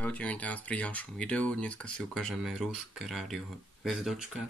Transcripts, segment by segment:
Čaute, vítam vás pri ďalšom videu. Dneska si ukážeme ruské rádio Hvezdočka.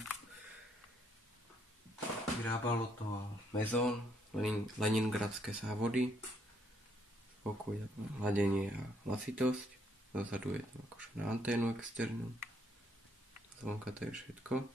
Vyrábalo to Mezon, Leningradské závody. Zboku je hladenie a hlasitosť. Dozadu je to akože na anténu externú. Zvonka to je všetko.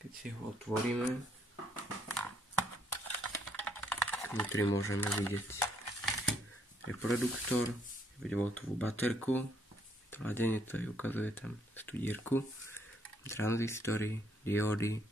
Keď si ho otvoríme, vnútri môžeme vidieť reproduktor, 9V baterku, to hladenie, to je, ukazuje tam tú dierku, tranzistory, diódy,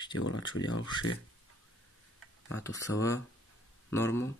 ešte voľačo ďalšie. Má to SV normu,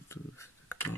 takto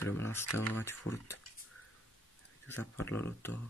treba nastavovať furt, aby to zapadlo do toho.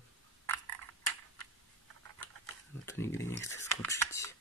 No to nikdy nechce skočiť.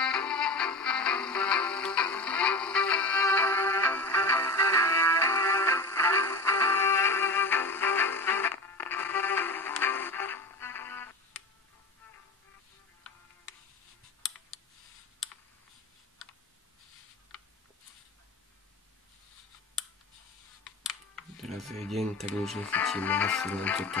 Teraz je deň, tak už nechytíme asi len toto.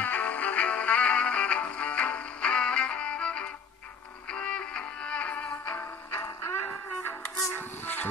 Ešte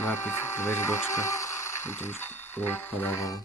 nápis Hvezdočka, to už odpadávalo.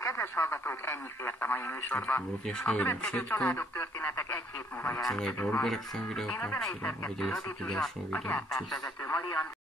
Kedves hallgatók, ennyi fért a mai műsorba. A következő családok történetek egy hét múlva jelentkeznek majd. Én a zenei szerkesztő Rödi Gyula, a gyártásvezető Marian